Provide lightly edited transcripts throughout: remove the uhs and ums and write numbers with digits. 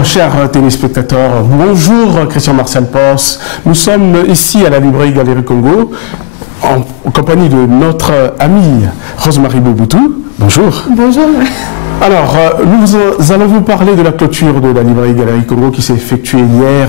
Alors, chers téléspectateurs, bonjour Christian Marcel Pos. Nous sommes ici à la librairie Galerie Congo en compagnie de notre amie Rosemary Bouboutou. Bonjour. Bonjour. Alors, nous allons vous parler de la clôture de la librairie Galerie Congo qui s'est effectuée hier,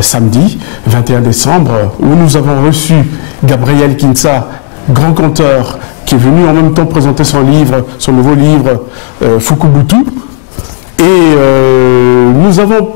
samedi 21 décembre, où nous avons reçu Gabriel Kinsa, grand conteur, qui est venu en même temps présenter son nouveau livre Fukubutu. Et nous avons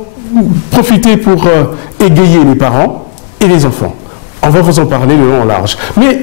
profité pour égayer les parents et les enfants. On va vous en parler le long en large. Mais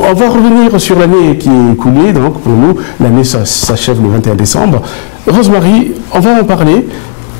on va revenir sur l'année qui est écoulée. Donc pour nous, l'année s'achève le 21 décembre. Rosemary, on va en parler.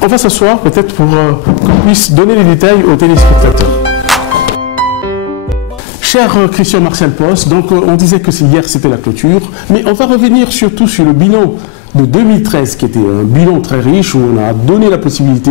On va s'asseoir peut-être pour qu'on puisse donner les détails aux téléspectateurs. Cher Christian Marcel Pos, donc on disait que hier c'était la clôture, mais on va revenir surtout sur le bilan de 2013, qui était un bilan très riche, où on a donné la possibilité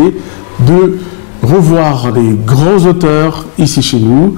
de revoir des grands auteurs ici chez nous,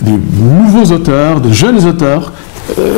des nouveaux auteurs, des jeunes auteurs.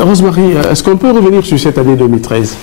Rosemary, est-ce qu'on peut revenir sur cette année 2013 ?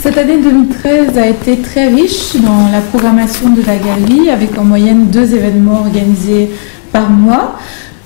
Cette année 2013 a été très riche dans la programmation de la galerie, avec en moyenne 2 événements organisés par mois.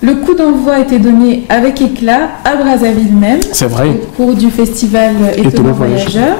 Le coup d'envoi a été donné avec éclat à Brazzaville même, au cours du festival Étonnant Voyageur.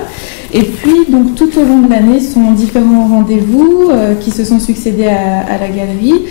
Et puis, donc, tout au long de l'année, sont différents rendez-vous qui se sont succédés à la galerie,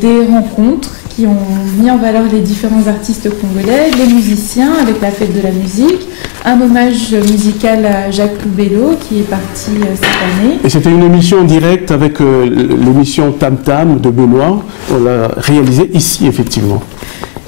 des rencontres qui ont mis en valeur les différents artistes congolais, les musiciens avec la fête de la musique, un hommage musical à Jacques Loubello qui est parti cette année. Et c'était une émission en direct avec l'émission Tam Tam de Benoît, on l'a réalisée ici effectivement.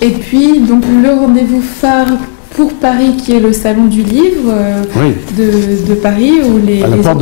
Et puis, donc, le rendez-vous phare pour Paris, qui est le Salon du Livre de Paris, où les auteurs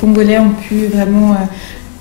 congolais ont pu vraiment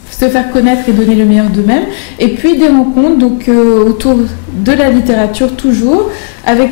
se faire connaître et donner le meilleur d'eux-mêmes. Et puis des rencontres donc, autour de la littérature toujours, avec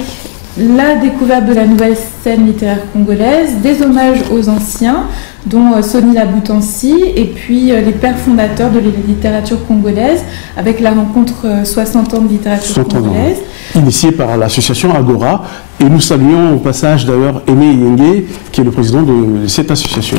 la découverte de la nouvelle scène littéraire congolaise, des hommages aux anciens, dont Sonny Laboutansi, et puis les pères fondateurs de la littérature congolaise, avec la rencontre 60 ans de littérature congolaise. Initiée par l'association Agora, et nous saluons au passage d'ailleurs Aimé Yengue, qui est le président de cette association.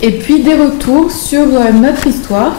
Et puis des retours sur notre histoire,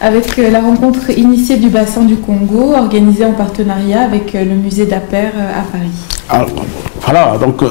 avec la rencontre initiée du bassin du Congo, organisée en partenariat avec le musée d'Aper à Paris. Alors, voilà, donc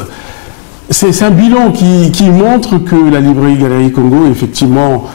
c'est un bilan qui montre que la librairie Galerie Congo, effectivement,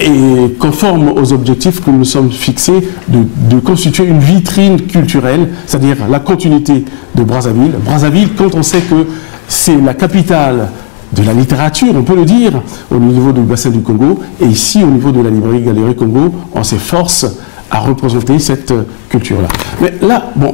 est conforme aux objectifs que nous sommes fixés de constituer une vitrine culturelle, c'est-à-dire la continuité de Brazzaville. Brazzaville, quand on sait que c'est la capitale de la littérature, on peut le dire, au niveau du bassin du Congo, et ici, au niveau de la librairie Galerie Congo, on s'efforce à représenter cette culture-là. Mais là, bon,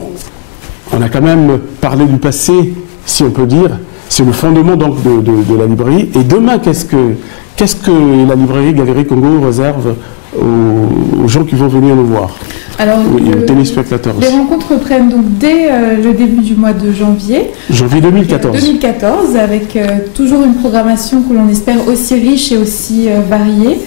on a quand même parlé du passé, si on peut dire. C'est le fondement donc de la librairie. Et demain, qu'est-ce que la librairie Galerie Congo réserve aux gens qui vont venir nous voir? Alors, aux téléspectateurs aussi. Les rencontres reprennent donc dès le début du mois de janvier. Janvier 2014. 2014, avec toujours une programmation que l'on espère aussi riche et aussi variée.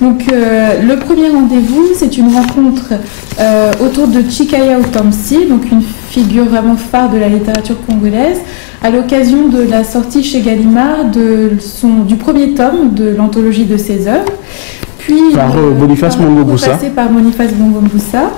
Donc, le premier rendez-vous, c'est une rencontre autour de Chikaya Otamsi, donc une figure vraiment phare de la littérature congolaise, à l'occasion de la sortie chez Gallimard du premier tome de l'anthologie de ses œuvres. Puis, par Boniface Mongoboussa. Par Boniface Mongoboussa.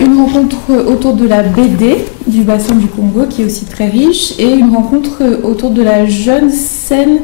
Une rencontre autour de la BD du bassin du Congo, qui est aussi très riche, et une rencontre autour de la jeune scène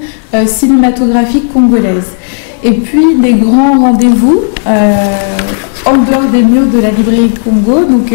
cinématographique congolaise. Et puis des grands rendez-vous en dehors des murs de la librairie Congo, donc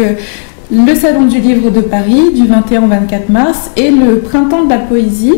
le Salon du Livre de Paris du 21 au 24 mars et le Printemps de la Poésie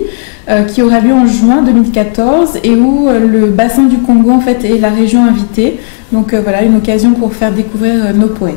qui aura lieu en juin 2014 et où le bassin du Congo en fait est la région invitée. Donc voilà, une occasion pour faire découvrir nos poètes.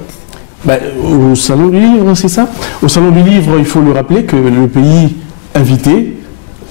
Au Salon du Livre, c'est ça? Au Salon du Livre, il faut le rappeler que le pays invité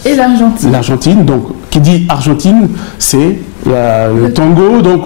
et l'Argentine. L'Argentine, donc qui dit Argentine, c'est le tango. Donc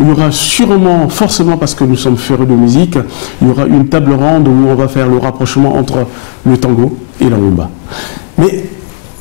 il y aura sûrement, forcément, parce que nous sommes férus de musique, il y aura une table ronde où on va faire le rapprochement entre le tango et la rumba. Mais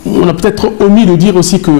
on a peut-être omis de dire aussi que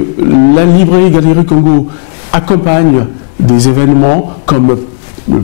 la librairie Galerie Congo accompagne des événements comme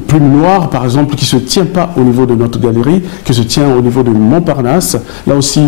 Plume Noire, par exemple, qui ne se tient pas au niveau de notre galerie, qui se tient au niveau de Montparnasse. Là aussi,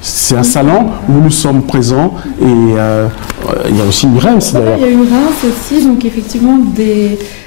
c'est un salon où nous sommes présents. Et il y a aussi une Reims, d'ailleurs. Il y a eu Reims aussi, donc effectivement,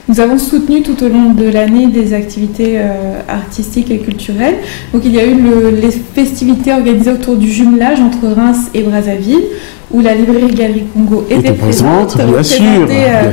nous avons soutenu tout au long de l'année des activités artistiques et culturelles. Donc il y a eu les festivités organisées autour du jumelage entre Reims et Brazzaville, où la librairie Galerie Congo était présente, bien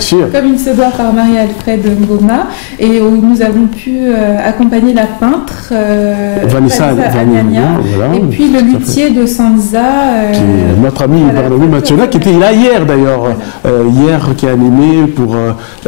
sûr. Comme il se doit par Marie-Alfred Ngoma, et où nous avons pu accompagner la peintre Vanessa Agnagna, voilà, et puis le luthier de Sanza, notre ami Barnaby Mationa, qui était là hier d'ailleurs, hier qui a animé pour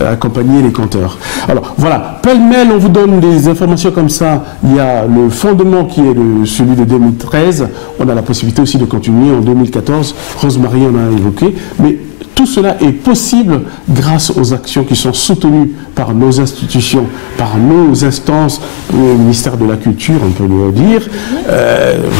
accompagner les conteurs. Alors voilà, pêle-mêle, on vous donne des informations comme ça. Il y a le fondement qui est celui de 2013. On a la possibilité aussi de continuer en 2014. Rosemary en a évoqué, mais tout cela est possible grâce aux actions qui sont soutenues par nos institutions, par nos instances, le ministère de la Culture, on peut le dire.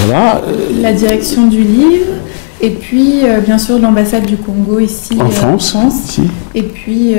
Voilà. La direction du livre, et puis bien sûr l'ambassade du Congo ici en France. Ici. Et puis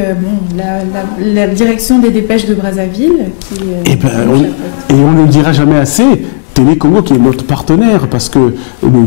la direction des dépêches de Brazzaville. Et on ne le dira jamais assez. Télé Congo qui est notre partenaire parce que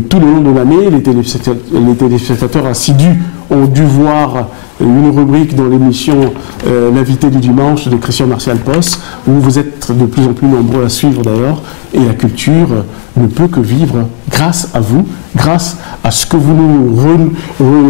tout le long de l'année, les téléspectateurs assidus ont dû voir une rubrique dans l'émission L'invité du dimanche de Christian Martial Posse, où vous êtes de plus en plus nombreux à suivre d'ailleurs, et la culture ne peut que vivre grâce à vous, grâce à ce que vous nous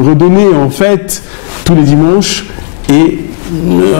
redonnez en fait tous les dimanches. Et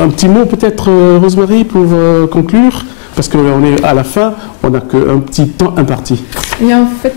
un petit mot peut-être, Rosemary, pour conclure, parce qu'on est à la fin, on n'a qu'un petit temps imparti. Et en fait,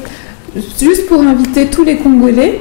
juste pour inviter tous les Congolais,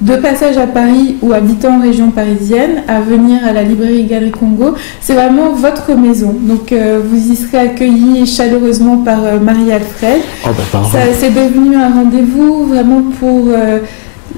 de passage à Paris ou habitant en région parisienne, à venir à la librairie Galerie Congo, c'est vraiment votre maison. Donc vous y serez accueillis chaleureusement par Marie-Alfred. Oh ben, c'est devenu un rendez-vous vraiment pour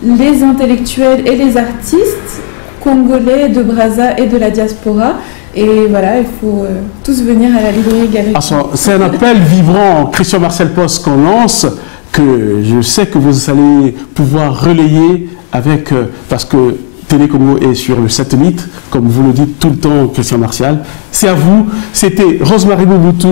les intellectuels et les artistes congolais de Brazza et de la diaspora. Et voilà, il faut tous venir à la librairie Galerie Congo. C'est un appel vibrant, Christian Martial Posse, qu'on lance, que je sais que vous allez pouvoir relayer avec, parce que Télé Congo est sur le satellite, comme vous le dites tout le temps, Christian Martial. C'est à vous. C'était Rosemary Mobutu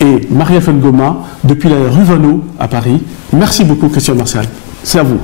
et Marie-Alfred Ngoma depuis la rue Vaneau à Paris. Merci beaucoup, Christian Martial. C'est à vous.